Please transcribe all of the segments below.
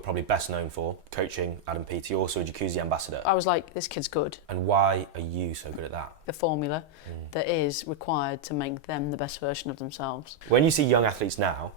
you're probably best known for, coaching Adam Peaty, also a Jacuzzi ambassador. I was like, this kid's good. And why are you so good at that? The formula that is required to make them the best version of themselves. When you see young athletes now,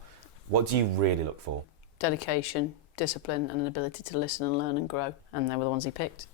what do you really look for? Dedication, discipline, and an ability to listen and learn and grow. And they were the ones he picked.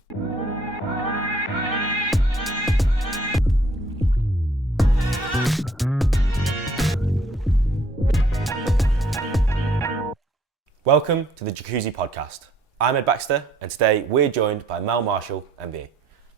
Welcome to the Jacuzzi Podcast. I'm Ed Baxter, and today we're joined by Mel Marshall, MBE.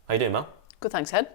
How you doing, Mel? Good, thanks, Ed.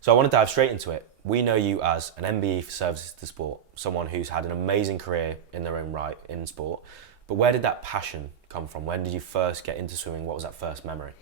So I want to dive straight into it. We know you as an MBE for services to sport, someone who's had an amazing career in their own right in sport. But where did that passion come from? When did you first get into swimming? What was that first memory?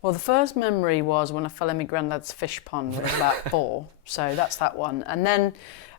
Well, the first memory was when I fell in my granddad's fish pond when I was about 4. So that's that one. And then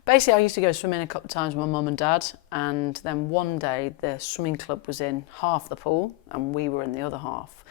basically I used to go swimming a couple of times with my mum and dad. And then one day the swimming club was in half the pool and we were in the other half.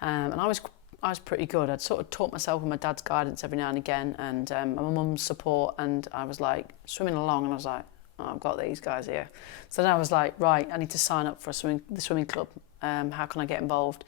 And I was pretty good. I'd sort of taught myself with my dad's guidance every now and again and my mum's support. And I was like swimming along and I was like, oh, I've got these guys here. So then I was like, right, I need to sign up for the swimming club. How can I get involved?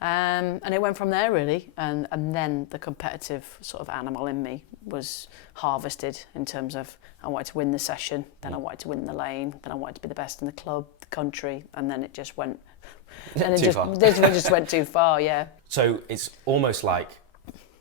And it went from there really, and then the competitive sort of animal in me was harvested in terms of I wanted to win the session, then I wanted to win the lane, then I wanted to be the best in the club, the country, and then it just went and it just went too far, yeah. So it's almost like,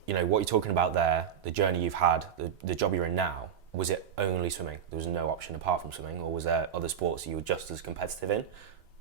you know, what you're talking about there, the journey you've had, the job you're in now, was it only swimming? There was no option apart from swimming, or was there other sports you were just as competitive in,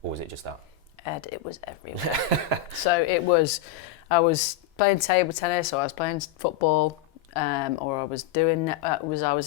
or was it just that? Ed, it was everywhere. So I was playing table tennis, or I was playing football, or I was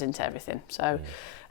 into everything. So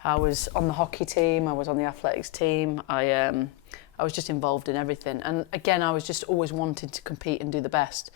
I was on the hockey team, I was on the athletics team. I was just involved in everything. And again, I was just always wanting to compete and do the best.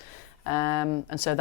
And so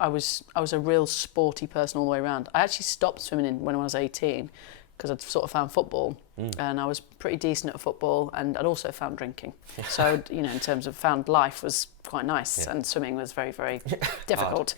I was a real sporty person all the way around. I actually stopped swimming when I was 18 because I'd sort of found football and I was pretty decent at football, and I'd also found drinking. So, you know, in terms of found life was quite nice and swimming was very, very difficult.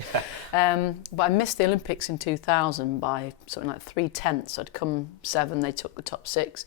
But I missed the Olympics in 2000 by something like 3/10. I'd come 7, they took the top 6.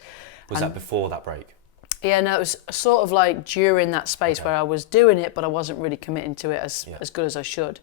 Was that before that break? Yeah, no, it was sort of like during that space where I was doing it, but I wasn't really committing to it as good as I should.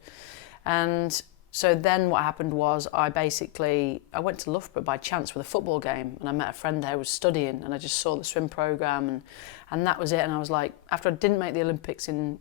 And so then what happened was I went to Loughborough by chance with a football game, and I met a friend there who was studying, and I just saw the swim programme and that was it. And I was like, after I didn't make the Olympics in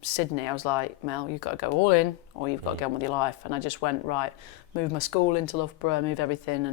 Sydney, I was like, Mel, you've got to go all in or you've got to get on with your life. And I just went, right, move my school into Loughborough, move everything,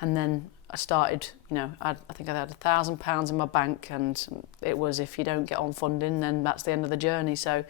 and then I started, you know, I think I had £1,000 in my bank, and it was, if you don't get on funding, then that's the end of the journey. So,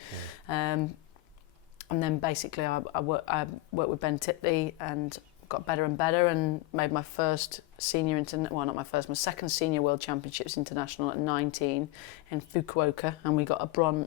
and then basically I worked with Ben Titley and got better and better, and made my first my second senior World Championships international at 19 in Fukuoka, and we got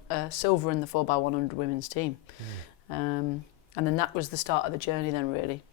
a silver in the 4x100 women's team. And then that was the start of the journey then, really.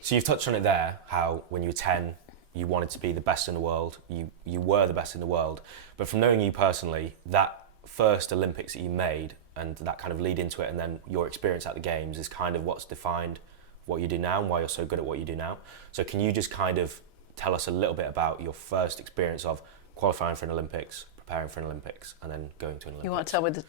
So you've touched on it there, how when you were 10, you wanted to be the best in the world. You were the best in the world. But from knowing you personally, that first Olympics that you made and that kind of lead into it, and then your experience at the Games is kind of what's defined what you do now and why you're so good at what you do now. So can you just kind of tell us a little bit about your first experience of qualifying for an Olympics, preparing for an Olympics, and then going to an Olympics?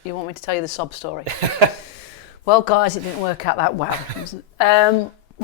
You want me to tell you the sob story? Well, guys, it didn't work out that well.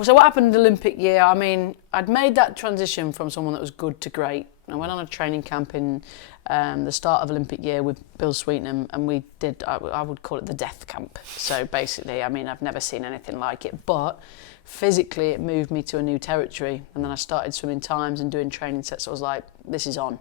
So what happened in the Olympic year? I mean, I'd made that transition from someone that was good to great. I went on a training camp in the start of Olympic year with Bill Sweetenham, and we did, I would call it the death camp. So basically, I mean, I've never seen anything like it, but physically it moved me to a new territory. And then I started swimming times and doing training sets. So I was like, this is on.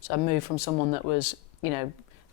So I moved from someone that was, you know,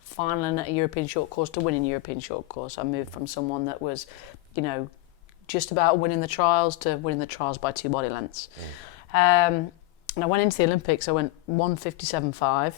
finaling at a European short course to winning European short course. I moved from someone that was, you know, just about winning the trials to winning the trials by 2 body lengths. And I went into the Olympics, I went 1:57.5,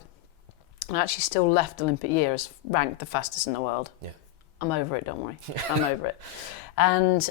and I actually still left Olympic year as ranked the fastest in the world. Yeah. I'm over it, don't worry. I'm over it. And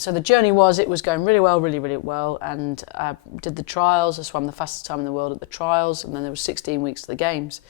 so the journey it was going really well, really, really well. And I did the trials. I swam the fastest time in the world at the trials. And then there was 16 weeks to the Games.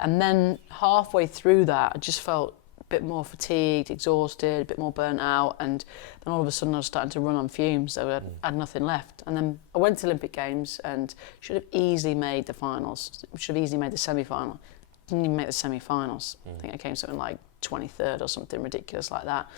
And then halfway through that, I just felt a bit more fatigued, exhausted, a bit more burnt out. And then all of a sudden I was starting to run on fumes. So I had nothing left. And then I went to Olympic Games and should have easily made the finals. Should have easily made the semi-final. didn't even make the semi-finals. I think I came something like 23rd or something ridiculous like that.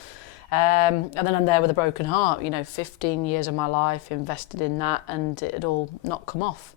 And then I'm there with a broken heart, 15 years of my life invested in that, and it had all not come off.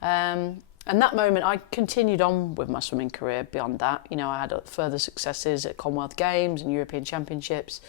And that moment, I continued on with my swimming career beyond that. I had further successes at Commonwealth Games and European Championships.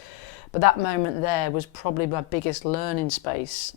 But that moment there was probably my biggest learning space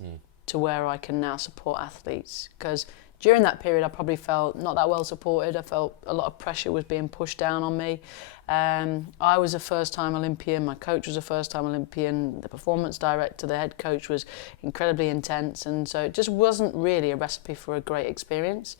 to where I can now support athletes. Because during that period, I probably felt not that well supported. I felt a lot of pressure was being pushed down on me. I was a first-time Olympian. My coach was a first-time Olympian. The performance director, the head coach, was incredibly intense. And so it just wasn't really a recipe for a great experience.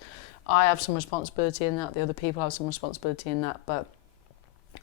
I have some responsibility in that. The other people have some responsibility in that. But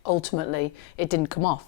ultimately, it didn't come off.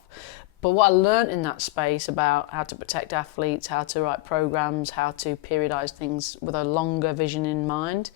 But what I learned in that space about how to protect athletes, how to write programs, how to periodise things with a longer vision in mind,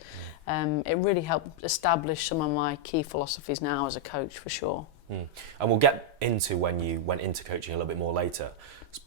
it really helped establish some of my key philosophies now as a coach, for sure. And we'll get into when you went into coaching a little bit more later.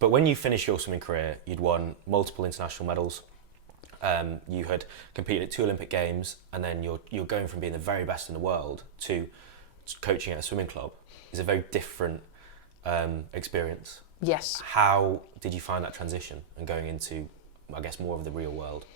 But when you finished your swimming career, you'd won multiple international medals. You had competed at 2 Olympic Games, and then you're going from being the very best in the world to coaching at a swimming club. It's a very different experience. Yes. How did you find that transition and going into, I guess, more of the real world?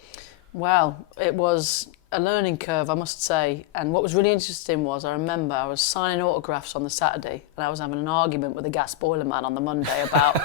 Well, it was a learning curve, I must say. And what was really interesting was, I remember I was signing autographs on the Saturday, and I was having an argument with the gas boiler man on the Monday about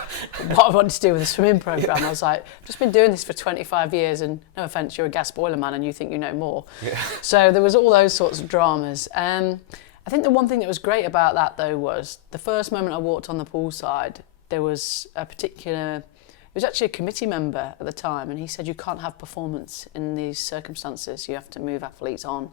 what I wanted to do with the swimming programme. I was like, I've just been doing this for 25 years, and no offence, you're a gas boiler man and you think you know more. Yeah. So there was all those sorts of dramas. I think the one thing that was great about that, though, was the first moment I walked on the poolside, there was it was actually a committee member at the time, and he said, you can't have performance in these circumstances, you have to move athletes on.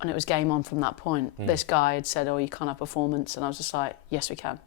And it was game on from that point. This guy had said, you can't have performance, and I was just like, yes, we can.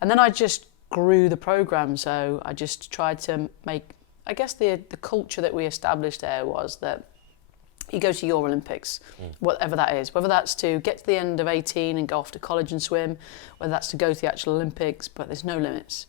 And then I just grew the programme, so I just tried to make, I guess the culture that we established there was that you go to your Olympics, whatever that is, whether that's to get to the end of 18 and go off to college and swim, whether that's to go to the actual Olympics, but there's no limits.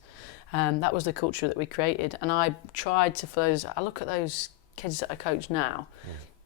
That was the culture that we created. And I tried to, I look at those kids that I coach now,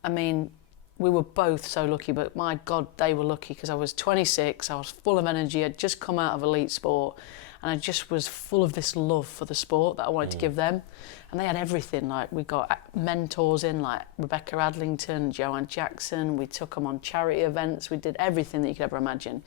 I mean, we were both so lucky, but my God, they were lucky, because I was 26, I was full of energy, I'd just come out of elite sport, and I just was full of this love for the sport that I wanted to give them. And they had everything, like we got mentors in, like Rebecca Adlington, Joanne Jackson, we took them on charity events, we did everything that you could ever imagine.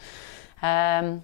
And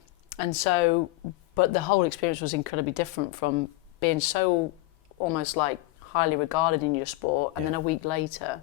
so, but the whole experience was incredibly different from being so almost like highly regarded in your sport, and then a week later,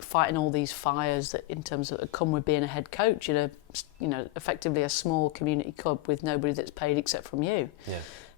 fighting all these fires that in terms of come with being a head coach in a, effectively a small community club with nobody that's paid except from you.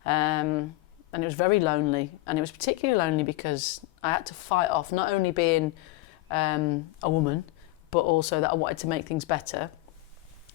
And it was very lonely, and it was particularly lonely because I had to fight off not only being a woman, but also that I wanted to make things better,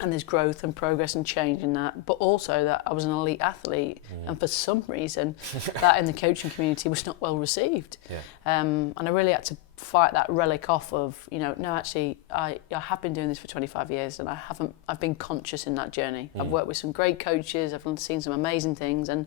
and there's growth and progress and change in that, but also that I was an elite athlete, and for some reason that in the coaching community was not well received. And I really had to fight that relic off of, no, actually I have been doing this for 25 years, and I've been conscious in that journey. I've worked with some great coaches, I've seen some amazing things, and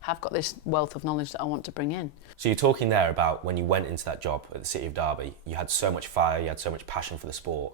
have got this wealth of knowledge that I want to bring in. So you're talking there about when you went into that job at the City of Derby, you had so much fire, you had so much passion for the sport.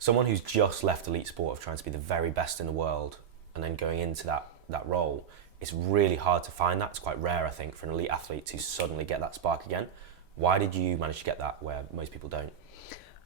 Someone who's just left elite sport of trying to be the very best in the world and then going into that role, it's really hard to find that. It's quite rare, I think, for an elite athlete to suddenly get that spark again. Why did you manage to get that where most people don't?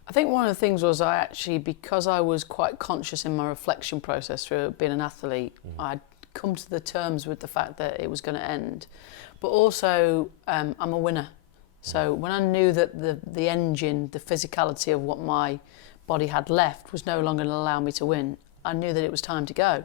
I think one of the things was because I was quite conscious in my reflection process through being an athlete, I'd come to the terms with the fact that it was going to end. But also, I'm a winner. So when I knew that the engine, the physicality of what my body had left was no longer going to allow me to win, I knew that it was time to go.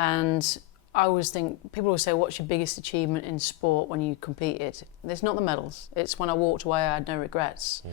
And I always think, people always say, what's your biggest achievement in sport when you competed? It's not the medals. It's when I walked away, I had no regrets.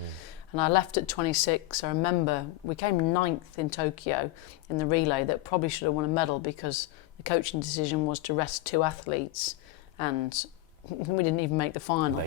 And I left at 26. I remember we came 9th in Tokyo in the relay that probably should have won a medal, because the coaching decision was to rest 2 athletes, and we didn't even make the final.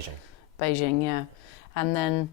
Beijing, yeah. And then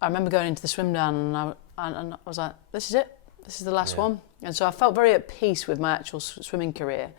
I remember going into the swim down, and I was like, this is it. This is the last one. And so I felt very at peace with my actual swimming career.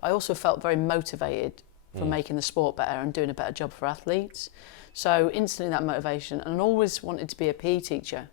But I also felt very motivated for making the sport better and doing a better job for athletes. So instantly that motivation, and I always wanted to be a PE teacher.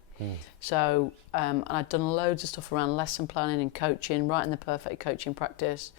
So, and I'd done loads of stuff around lesson planning and coaching, writing the perfect coaching practice.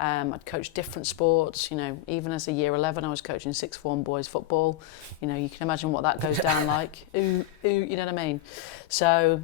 I'd coached different sports, you know, even as a year 11, I was coaching sixth form boys football. You know, you can imagine what that goes down like. Ooh, you know what I mean? So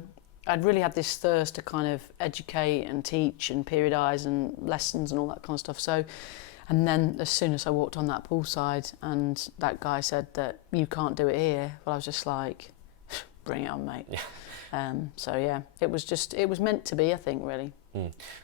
I'd really had this thirst to kind of educate and teach and periodise and lessons and all that kind of stuff. So, and then as soon as I walked on that poolside and that guy said that you can't do it here, well, I was just like, bring it on, mate. Yeah. So yeah, it was meant to be, I think, really.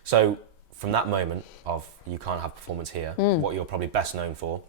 So from that moment of you can't have performance here, what you're probably best known for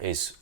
is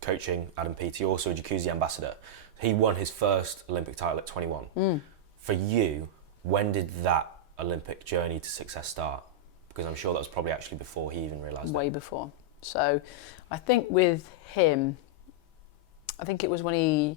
coaching Adam Peaty, also a Jacuzzi ambassador. He won his first Olympic title at 21. For you, when did that Olympic journey to success start? Because I'm sure that was probably actually before he even realised it. Way before. So I think with him, I think it was when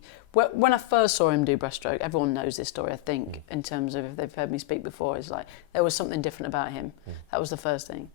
I first saw him do breaststroke, everyone knows this story, I think, in terms of if they've heard me speak before, is like, there was something different about him. That was the first thing.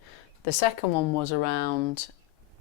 The second one was around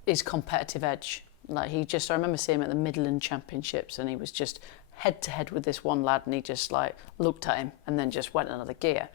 his competitive edge. Like I remember seeing him at the Midland Championships and he was just head to head with this one lad and he just like looked at him and then just went another gear.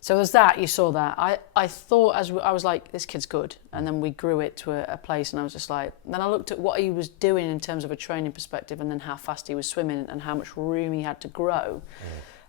So there's that, you saw that. I thought, I was like, this kid's good. And then we grew it to a place and I was just like, then I looked at what he was doing in terms of a training perspective and then how fast he was swimming and how much room he had to grow.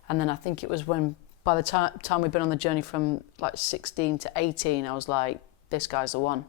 And then I think it was when, by the time we'd been on the journey from like 16 to 18, I was like, this guy's the one.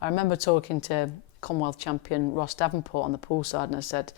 I remember talking to Commonwealth champion Ross Davenport on the poolside and I said,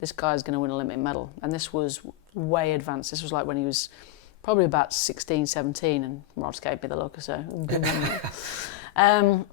this guy's going to win an Olympic medal. And this was way advanced. This was like when he was probably about 16, 17, and Ross gave me the look, so good one.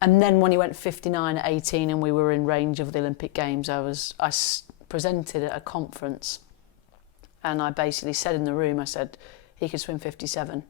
And then when he went 59 at 18 and we were in range of the Olympic Games, I presented at a conference and I basically said in the room, I said, he could swim 57.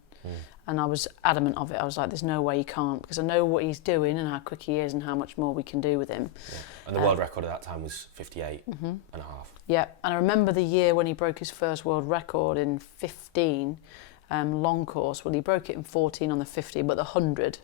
And I was adamant of it. I was like, there's no way he can't, because I know what he's doing and how quick he is and how much more we can do with him. And the world record at that time was 58 and a half. Yeah, and I remember the year when he broke his first world record in 15, long course. Well, he broke it in 14 on the 50, but the 100.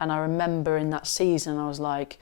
And I remember in that season, I was like,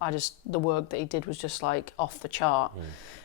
the work that he did was just like off the chart.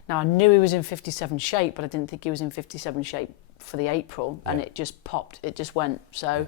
Now, I knew he was in 57 shape, but I didn't think he was in 57 shape for the April, and it just popped, it just went. So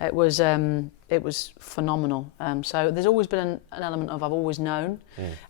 it was phenomenal. So there's always been an element of I've always known,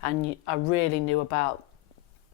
and I really knew about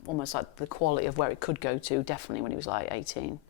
almost like the quality of where it could go to, definitely when he was like 18.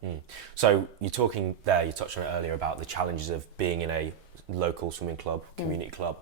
So you touched on it earlier about the challenges of being in a local swimming club, community club,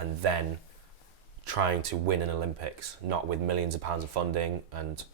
and then trying to win an Olympics, not with millions of pounds of funding and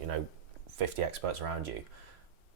50 experts around you.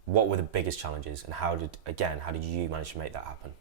What were the biggest challenges, and how did you manage to make that happen?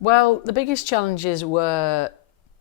Well, the biggest challenges were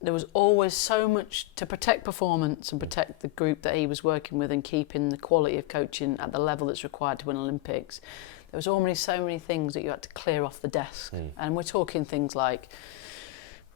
there was always so much to protect performance and protect the group that he was working with and keeping the quality of coaching at the level that's required to win Olympics. There was already so many things that you had to clear off the desk. And we're talking things like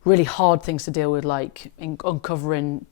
really hard things to deal with, like uncovering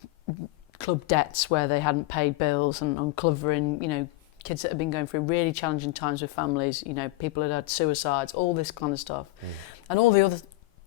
club debts where they hadn't paid bills and uncovering, kids that have been going through really challenging times with families, people that had suicides, all this kind of stuff. And all the other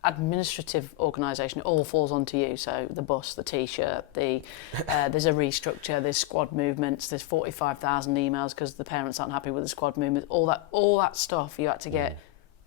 administrative organisation, it all falls onto you. So the bus, the T-shirt, there's a restructure, there's squad movements, there's 45,000 emails because the parents aren't happy with the squad movement, all that stuff, you had to get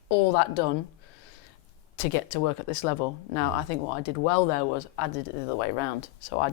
all that done to get to work at this level. Now, I think what I did well there was I did it the other way around. So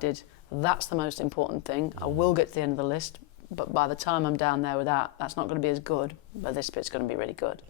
that's the most important thing. I will get to the end of the list, but by the time I'm down there with that's not going to be as good, but this bit's going to be really good.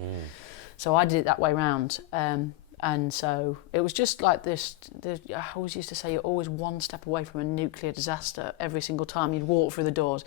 So I did it that way round. And so it was just like this, I always used to say, you're always one step away from a nuclear disaster every single time you'd walk through the doors.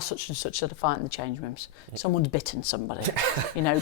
Such and such had a fight in the change rooms. Someone's bitten somebody.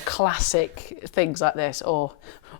Classic things like this. Or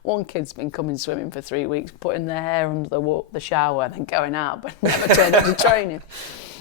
one kid's been coming swimming for 3 weeks, putting their hair under the shower and then going out, but never turned up to training.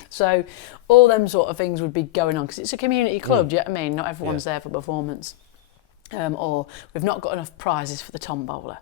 So all them sort of things would be going on because it's a community club, do you know what I mean? Not everyone's there for performance. Or we've not got enough prizes for the tombola.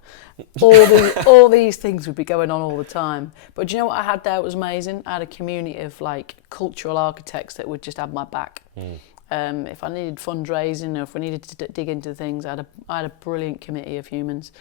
All these things would be going on all the time. But do you know what I had there? It was amazing. I had a community of like cultural architects that would just have my back. If I needed fundraising or if we needed to dig into things, I had a brilliant committee of humans.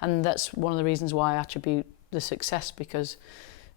And that's one of the reasons why I attribute the success, because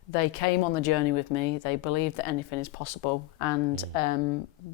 they came on the journey with me. They believed that anything is possible, and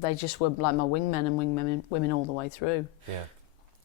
they just were like my wingmen and women all the way through. Yeah.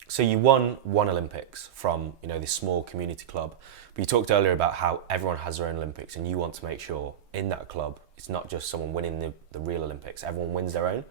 So you won one Olympics from, you know, this small community club, but you talked earlier about how everyone has their own Olympics, and you want to make sure in that club it's not just someone winning the real Olympics, everyone wins their own.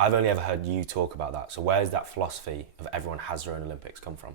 I've only ever heard you talk about that. So where's that philosophy of everyone has their own Olympics come from?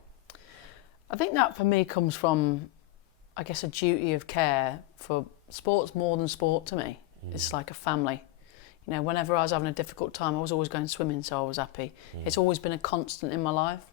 I think that for me comes from, I guess, a duty of care for sports more than sport to me. It's like a family. You know, whenever I was having a difficult time, I was always going swimming, so I was happy. It's always been a constant in my life.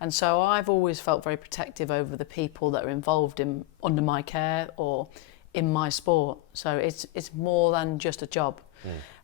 And so I've always felt very protective over the people that are involved in under my care or in my sport. So it's more than just a job.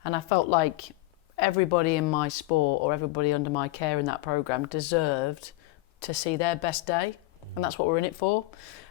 And I felt like everybody in my sport or everybody under my care in that programme deserved to see their best day. And that's what we're in it for.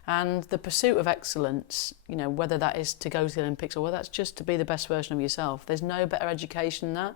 And the pursuit of excellence, you know, whether that is to go to the Olympics or whether that's just to be the best version of yourself, there's no better education than that.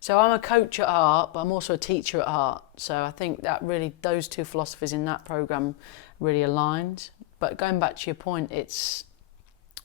So I'm a coach at heart, but I'm also a teacher at heart. So I think that really, those two philosophies in that programme really aligned. But going back to your point, that's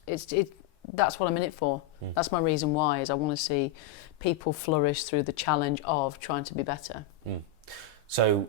what I'm in it for. That's my reason why, is I want to see people flourish through the challenge of trying to be better. So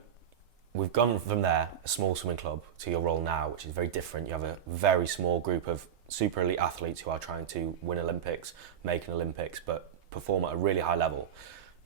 we've gone from there, a small swimming club, to your role now, which is very different. You have a very small group of super elite athletes who are trying to win Olympics, make an Olympics, but perform at a really high level.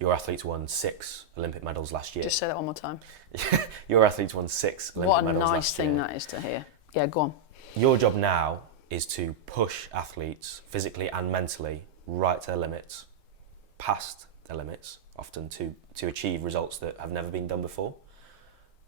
Your athletes won 6 Olympic medals last year. Just say that one more time. Your athletes won 6 Olympic medals last year. What a nice thing that is to hear. Yeah, go on. Your job now is to push athletes physically and mentally right to their limits, past their limits, often to achieve results that have never been done before.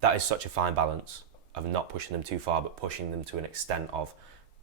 That is such a fine balance of not pushing them too far, but pushing them to an extent of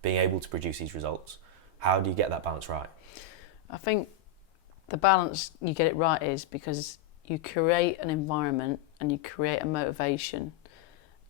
being able to produce these results. How do you get that balance right? I think the balance you get it right is because you create an environment and you create a motivation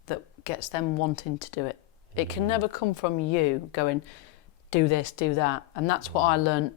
that gets them wanting to do it. It can never come from you going, do this, do that. And that's what I learned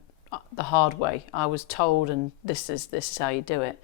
the hard way. I was told, and this is how you do it.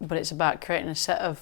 But it's about creating a set of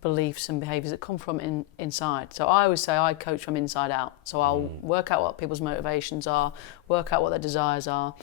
beliefs and behaviours that come from inside. So I always say I coach from inside out. So I'll work out what people's motivations are, work out what their desires are,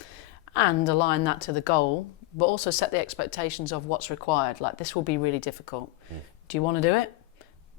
and align that to the goal, but also set the expectations of what's required. Like, this will be really difficult. Do you want to do it?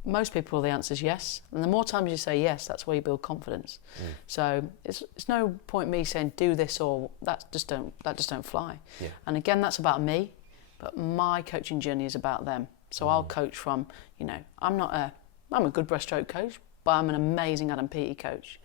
Most people, the answer is yes. And the more times you say yes, that's where you build confidence. So it's no point me saying do this or that just don't fly. Yeah. And again, that's about me, but my coaching journey is about them. So I'll coach from, you know, I'm a good breaststroke coach, but I'm an amazing Adam Peaty coach.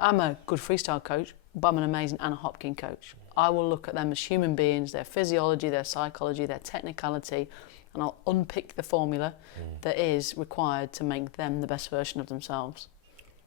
I'm a good freestyle coach, but I'm an amazing Anna Hopkin coach. I will look at them as human beings, their physiology, their psychology, their technicality, and I'll unpick the formula that is required to make them the best version of themselves.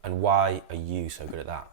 And why are you so good at that?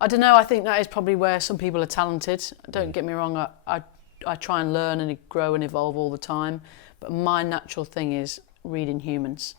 I don't know, I think that is probably where some people are talented. Don't get me wrong, I try and learn and grow and evolve all the time, but my natural thing is reading humans.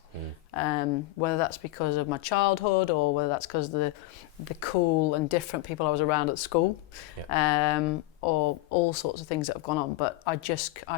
Whether that's because of my childhood or whether that's because of the cool and different people I was around at school, or all sorts of things that have gone on. But I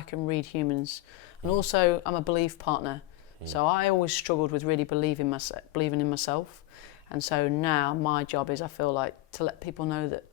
can read humans. And also I'm a belief partner. So I always struggled with really believing in myself. And so now my job is, I feel like, to let people know that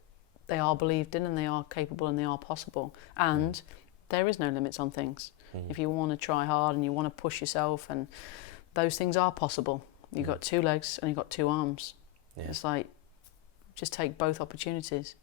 they are believed in and they are capable and they are possible. And there is no limits on things. If you want to try hard and you want to push yourself, and those things are possible. You've got 2 legs and you've got 2 arms. It's like, just take both opportunities.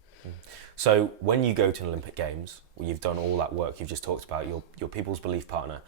So when you go to an Olympic Games, where you've done all that work you've just talked about, your people's belief partner,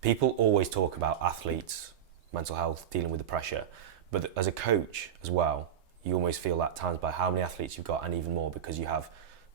people always talk about athletes, mental health, dealing with the pressure. But as a coach as well, you almost feel that times by how many athletes you've got, and even more because you have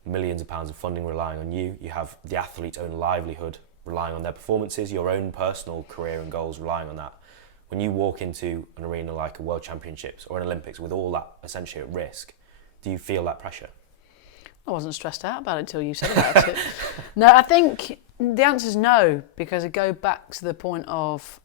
millions of pounds of funding relying on you. You have the athlete's own livelihood relying on their performances, your own personal career and goals relying on that. When you walk into an arena like a World Championships or an Olympics with all that essentially at risk, do you feel that pressure? I wasn't stressed out about it until you said about it. No, I think the answer is no, because I go back to the point of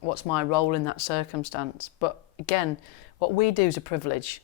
what's my role in that circumstance. But again, what we do is a privilege.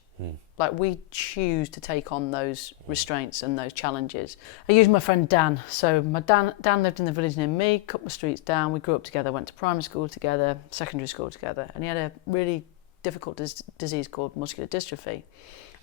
Like, we choose to take on those restraints and those challenges. I use my friend Dan. So my Dan lived in the village near me, a couple of streets down. We grew up together, went to primary school together, secondary school together. And he had a really difficult disease called muscular dystrophy.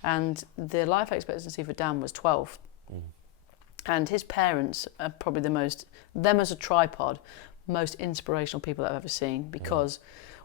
And the life expectancy for Dan was 12. And his parents are probably them as a tripod, most inspirational people that I've ever seen, because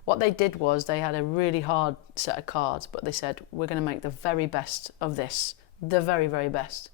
what they did was they had a really hard set of cards, but they said, we're going to make the very best of this, the very, very best.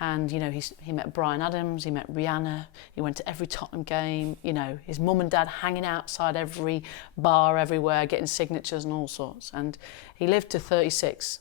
And, you know, he met Bryan Adams, he met Rihanna, he went to every Tottenham game, you know, his mum and dad hanging outside every bar everywhere, getting signatures and all sorts. And he lived to 36.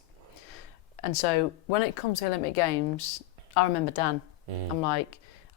And so when it comes to Olympic Games, I remember Dan. I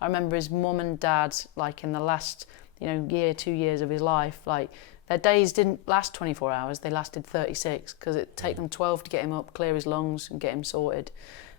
remember his mum and dad, like in the last, you know, year, 2 years of his life, like their days didn't last 24 hours, they lasted 36, because it'd take them 12 to get him up, clear his lungs and get him sorted.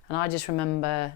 And I just remember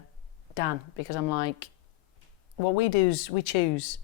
Dan, because I'm like, what we do is we choose.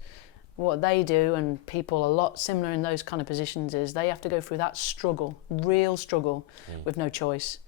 What they do, and people a lot similar in those kind of positions, is they have to go through that struggle, real struggle, with no choice.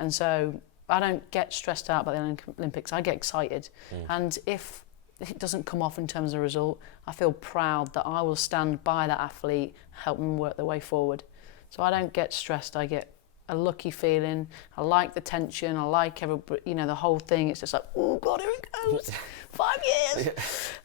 And so I don't get stressed out by the Olympics, I get excited. And if it doesn't come off in terms of result, I feel proud that I will stand by that athlete, help them work their way forward. So I don't get stressed, I get a lucky feeling. I like the tension, I like the whole thing. It's just like, oh God, here it goes, 5 years.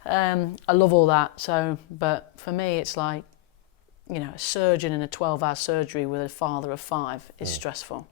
I love all that. So, but for me, it's like, you know, a surgeon in a 12-hour surgery with a father of 5 is stressful.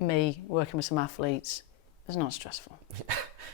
Me working with some athletes is not stressful.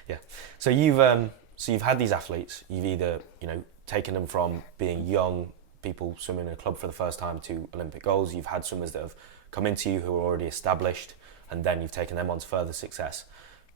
Yeah. So you've had these athletes. You've either, you know, taken them from being young people swimming in a club for the first time to Olympic goals. You've had swimmers that have come into you who are already established, and then you've taken them on to further success.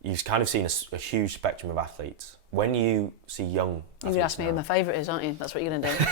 You've kind of seen a huge spectrum of athletes. When you see young athletes, you're going to ask me who my favourite is, aren't you? That's what you're going to do.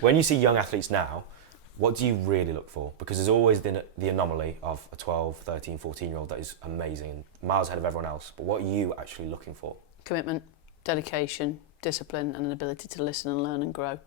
When you see young athletes now, what do you really look for? Because there's always the anomaly of a 12, 13, 14-year-old that is amazing and miles ahead of everyone else. But what are you actually looking for? Commitment, dedication, discipline, and an ability to listen and learn and grow.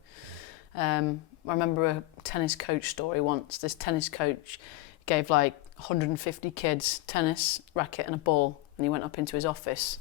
I remember a tennis coach story once. This tennis coach gave like 150 kids tennis racket and a ball, and he went up into his office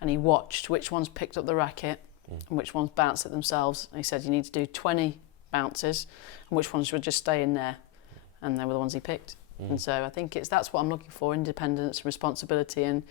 and he watched which ones picked up the racket and which ones bounced it themselves. And he said, you need to do 20 bounces, and which ones would just stay in there, and they were the ones he picked. And so I think that's what I'm looking for: independence, responsibility, and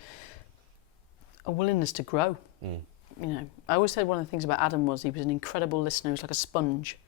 a willingness to grow. You know, I always said one of the things about Adam was he was an incredible listener. He was like a sponge.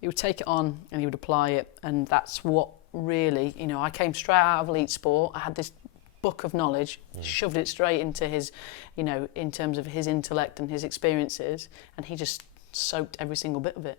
He would take it on and he would apply it, and that's what really, you know, I came straight out of elite sport. I had this book of knowledge, shoved it straight into his, you know, in terms of his intellect and his experiences, and he just soaked every single bit of it.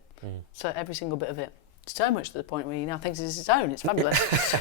So every single bit of it. So much to the point where he now thinks it's his own. It's fabulous.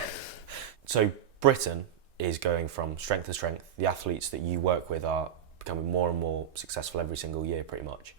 So Britain is going from strength to strength. The athletes that you work with are becoming more and more successful every single year, pretty much.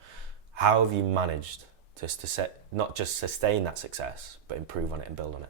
How have you managed to not just sustain that success, but improve on it and build on it?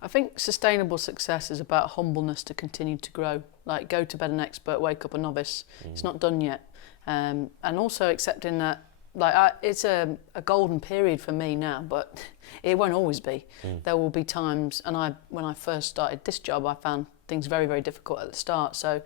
I think sustainable success is about humbleness to continue to grow. Like, go to bed an expert, wake up a novice. It's not done yet. And also accepting that, like, it's a golden period for me now, but it won't always be. There will be times, and when I first started this job, I found things very, very difficult at the start. So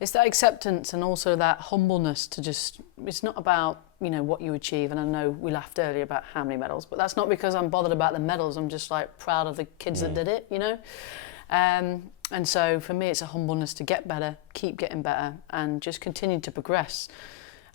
it's that acceptance and also that humbleness to just, it's not about, you know, what you achieve. And I know we laughed earlier about how many medals, but that's not because I'm bothered about the medals. I'm just like proud of the kids that did it, you know. And so for me, it's a humbleness to get better, keep getting better, and just continue to progress.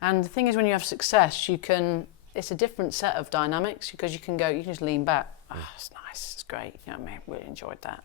And the thing is, when you have success, it's a different set of dynamics, because you can just lean back. It's nice, it's great, you know what I mean, really enjoyed that.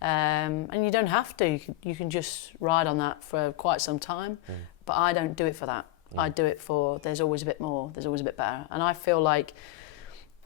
And you don't have to, you can just ride on that for quite some time. But I don't do it for that. I do it for, there's always a bit more, there's always a bit better. And I feel like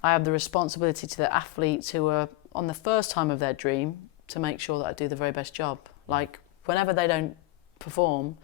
I have the responsibility to the athletes who are on the first time of their dream to make sure that I do the very best job. Like, whenever they don't perform,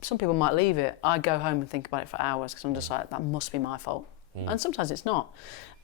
some people might leave it. I go home and think about it for hours, because I'm just like, that must be my fault. And sometimes it's not.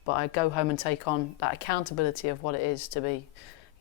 But I go home and take on that accountability of what it is to be,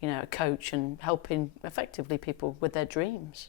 you know, a coach and helping effectively people with their dreams.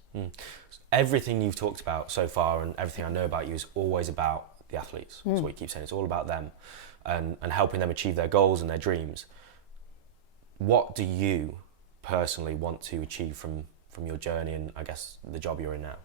Everything you've talked about so far and everything I know about you is always about the athletes. That's what you keep saying. It's all about them and helping them achieve their goals and their dreams. What do you personally want to achieve from your journey and, I guess, the job you're in now?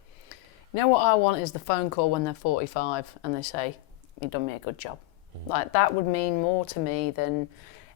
You know what I want is the phone call when they're 45 and they say, you've done me a good job. Like, that would mean more to me than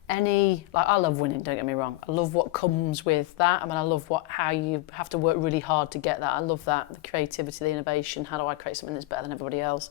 I love winning, don't get me wrong. I love what comes with that. I mean, I love how you have to work really hard to get that. I love that, the creativity, the innovation. How do I create something that's better than everybody else?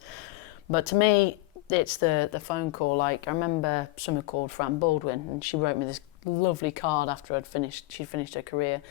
But to me, it's the phone call. Like, I remember someone called Fran Baldwin, and she wrote me this lovely card after she'd finished her career.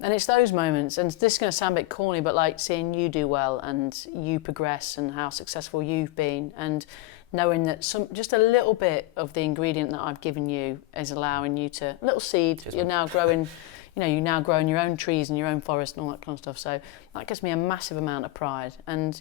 And it's those moments, and this is going to sound a bit corny, but like seeing you do well and you progress and how successful you've been, and knowing that just a little bit of the ingredient that I've given you is allowing you to, a little seed, you're now growing, you're now growing your own trees and your own forest and all that kind of stuff. So that gives me a massive amount of pride. And,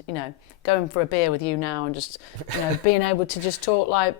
going for a beer with you now and just, being able to just talk like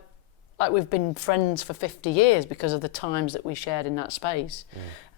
we've been friends for 50 years because of the times that we shared in that space.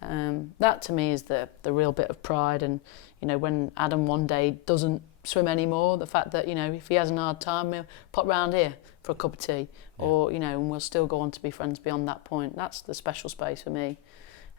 That to me is the real bit of pride. And, when Adam one day doesn't swim anymore, the fact that, if he has a hard time, we'll pop round here for a cup of tea, or, and we'll still go on to be friends beyond that point. That's the special space for me.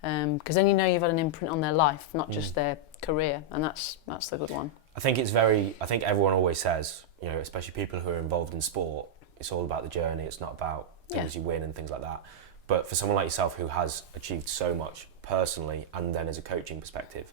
Because then you've had an imprint on their life, not just their career, and that's the good one. I think everyone always says, especially people who are involved in sport, it's all about the journey, it's not about things you win and things like that. But for someone like yourself who has achieved so much personally and then as a coaching perspective,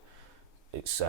it's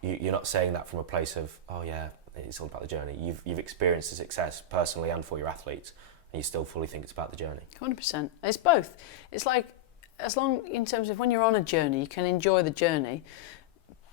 you're not saying that from a place of, oh yeah, it's all about the journey. You've experienced the success personally and for your athletes, and you still fully think it's about the journey. 100%. It's both. It's like, as long in terms of when you're on a journey, you can enjoy the journey,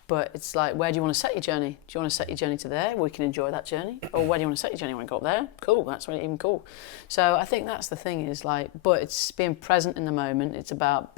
but it's like, where do you want to set your journey? Do you want to set your journey to there, where we can enjoy that journey? Or where do you want to set your journey? You want to go up there? Cool, that's really even cool. So I think that's the thing, is like, but it's being present in the moment. It's about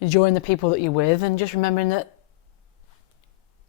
enjoying the people that you're with, and just remembering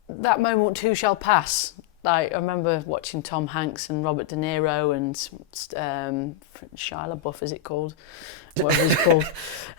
that moment too shall pass. Like, I remember watching Tom Hanks and Robert De Niro and Shia LaBeouf, is it called? Whatever he's called.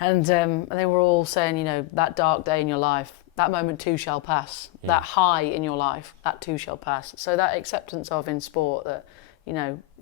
And they were all saying, that dark day in your life, that moment too shall pass. That high in your life, that too shall pass. So that acceptance of in sport that,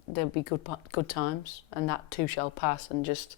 there'll be good times, and that too shall pass, and just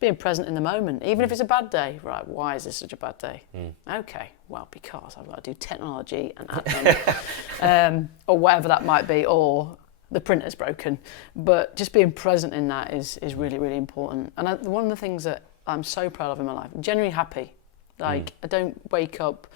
being present in the moment, even if it's a bad day. Right, why is this such a bad day? Okay, well, because I've got to do technology and admin, or whatever that might be, or the printer's broken. But just being present in that is really, really important. And one of the things that I'm so proud of in my life, I'm genuinely happy. Like, I don't wake up,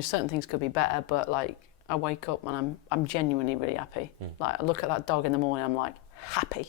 certain things could be better, but like, I wake up and I'm genuinely really happy. Like, I look at that dog in the morning, I'm like, happy.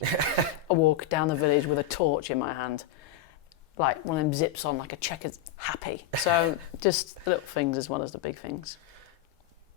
I walk down the village with a torch in my hand, like one of them zips on, like a checkered, happy. So just the little things as well as the big things.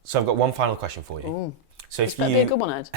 So I've got one final question for you. Ooh. So This better be a good one, Ed.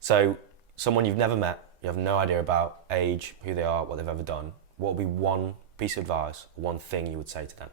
So someone you've never met, you have no idea about age, who they are, what they've ever done, what would be one piece of advice, one thing you would say to them?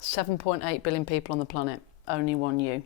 7.8 billion people on the planet, only one you.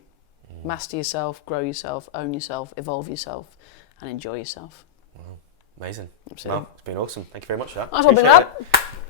Master yourself, grow yourself, own yourself, evolve yourself, and enjoy yourself. Wow, amazing. Absolutely. Well, it's been awesome. Thank you very much for that. Nice one, Lad.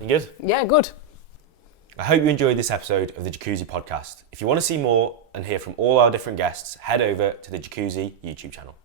You good? Yeah, good. I hope you enjoyed this episode of the Jacuzzi Podcast. If you want to see more and hear from all our different guests, head over to the Jacuzzi YouTube channel.